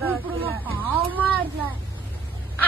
பாவமா இருக்கல.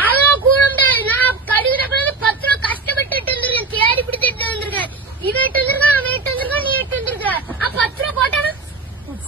அவன் கூட நான் கழுவிட 10 ரூபா கஷ்டப்பட்டு வந்திருக்கேன், தேடி பிடிச்சிட்டு வந்திருக்கேன். இவன் எட்டு வந்திருக்கான், அவன் எட்டு வந்திருக்கான், நீ எட்டு வந்திருக்க. 10 ரூபா போட்டானா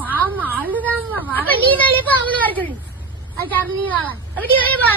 பாவமா அழுதாம. அப்ப நீ வேலையப்பா அவனு வர சொல்லு. அது நீ வாழ அப்படி வரையப்பா.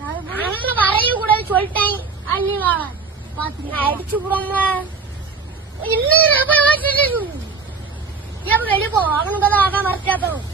நம்ம வரைய கூடாது சொல்லிட்டேன். அது நீ வாழ பாத்து அடிச்சு விடாம இன்னும் வெளியே போ. அவனுக்கு தான் ஆகாம வரட்டாப்போம்.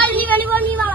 அது நீ வெளியே போ, நீ வாழ.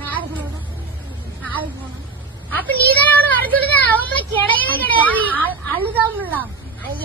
நாளைக்கு போன அப்ப நீ தானே அவனு வர சொல்லுது. அவன் கிடையவே கிடையாது. அழுதாம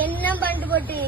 என்ன பண்ணிட்டு போட்டு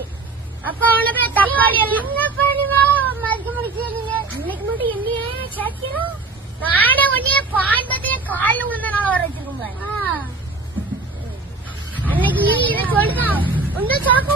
அப்ப அவனை போய் தப்பாளி என்ன பண்ணி மதிக்க முடிச்சீங்க. அன்னைக்கு மட்டும் என்னையே சேர்க்கிறோம். நானே உடனே பாண்டதே காலில் விழுந்தனால வர வச்சிருக்கோம். அன்னைக்கு இதை சொல்லுதான் ஒன்னும் சாக்க